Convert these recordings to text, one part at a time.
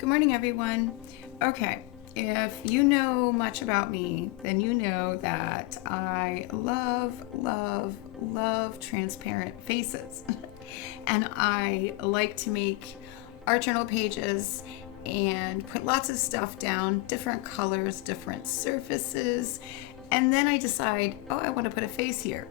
Good morning, everyone. Okay, if you know much about me, then you know that I love transparent faces. And I like to make art journal pages and put lots of stuff down, different colors, different surfaces. And then I decide, oh, I want to put a face here.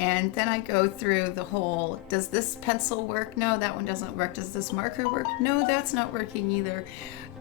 And then I go through the whole, does this pencil work? No, that one doesn't work. Does this marker work? No, that's not working either.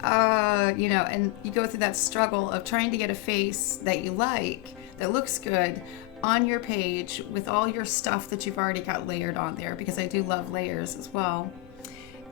And you go through that struggle of trying to get a face that you like, that looks good on your page with all your stuff that you've already got layered on there, because I do love layers as well.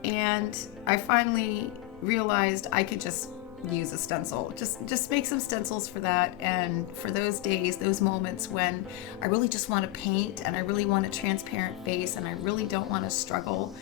And I finally realized I could just use a stencil. Just make some stencils for that, and for those days, those moments when I really just want to paint and I really want a transparent face and I really don't want to struggle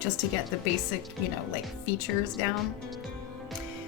just to get the basic, like features down.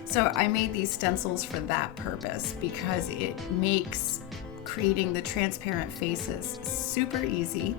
So I made these stencils for that purpose, because it makes creating the transparent faces super easy,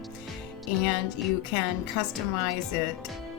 and you can customize it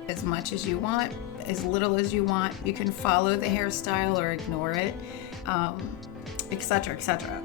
as much as you want, as little as you want. You can follow the hairstyle or ignore it, etc., etc.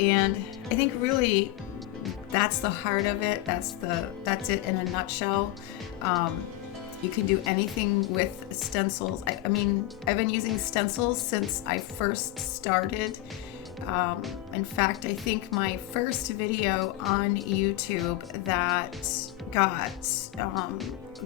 And I think really that's the heart of it. That's it in a nutshell. You can do anything with stencils. I mean, I've been using stencils since I first started. In fact, I think my first video on YouTube that got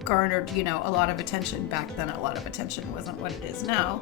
garnered, a lot of attention back then. A lot of attention wasn't what it is now.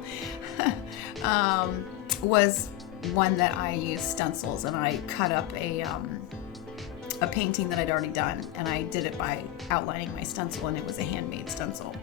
Was one that I used stencils, and I cut up a painting that I'd already done, and I did it by outlining my stencil, and it was a handmade stencil.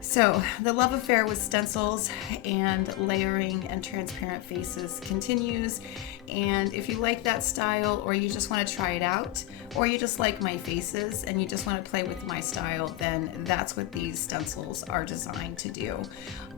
So the love affair with stencils and layering and transparent faces continues. And if you like that style, or you just want to try it out, or you just like my faces and you just want to play with my style, then that's what these stencils are designed to do.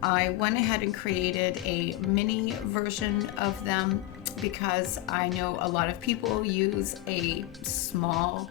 I went ahead and created a mini version of them because I know a lot of people use a small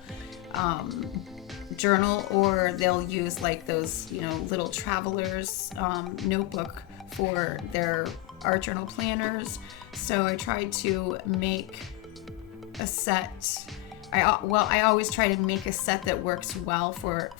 journal, or they'll use like those little travelers notebook for their art journal planners. So I tried to make a set. I always try to make a set that works well for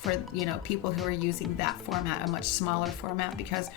people who are using that format, a much smaller format, because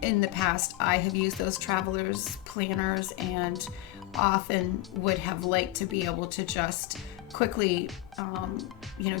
in the past I have used those travelers planners and often would have liked to be able to just quickly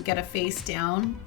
get a face down,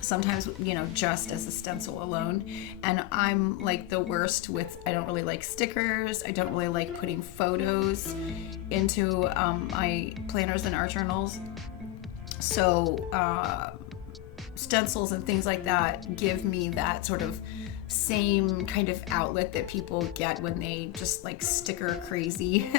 sometimes just as a stencil alone. And I'm like the worst with, I don't really like stickers. I don't really like putting photos into my planners and art journals. So stencils and things like that give me that sort of same kind of outlet that people get when they just like sticker crazy.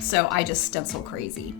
So I just stencil crazy.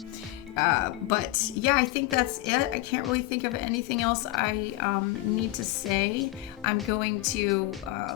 But yeah, I think that's it. I can't really think of anything else I need to say. I'm going to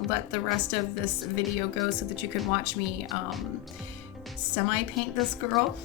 let the rest of this video go so that you can watch me semi-paint this girl.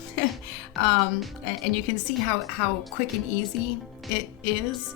And you can see how quick and easy it is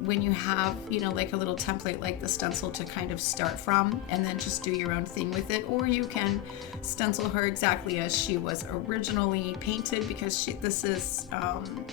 when you have, like a little template like the stencil to kind of start from, and then just do your own thing with it. Or you can stencil her exactly as she was originally painted, because this is,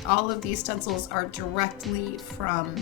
all of these stencils are directly from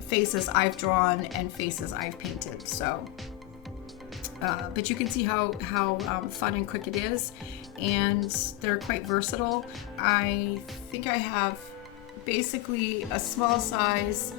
faces I've drawn and faces I've painted. So, but you can see how fun and quick it is, and they're quite versatile. I think I have basically a small size,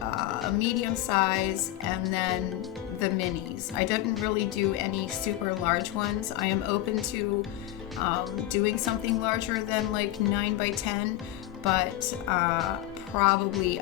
a medium size, and then the minis. I didn't really do any super large ones. I am open to doing something larger than like 9 by 10, but probably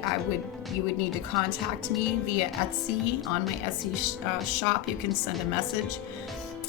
you would need to contact me via Etsy. On my Etsy shop, you can send a message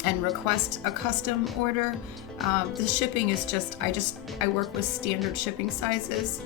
and request a custom order. The shipping is I work with standard shipping sizes,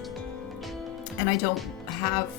and I don't have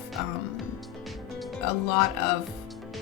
a lot of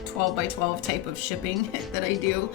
12 by 12 type of shipping that I do.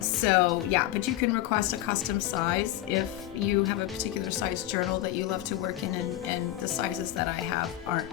So yeah, but you can request a custom size if you have a particular size journal that you love to work in, and the sizes that I have aren't,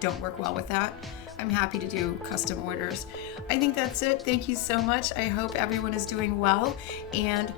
don't work well with that. I'm happy to do custom orders. I think that's it. Thank you so much. I hope everyone is doing well, and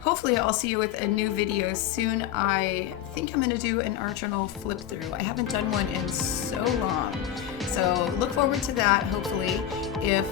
hopefully I'll see you with a new video soon. I think I'm gonna do an art journal flip through. I haven't done one in so long. So look forward to that, hopefully, if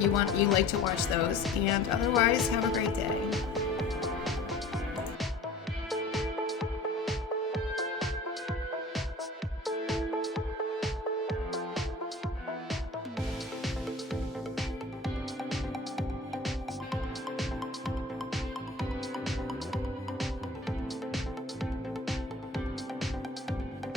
you like to watch those. And otherwise, have a great day.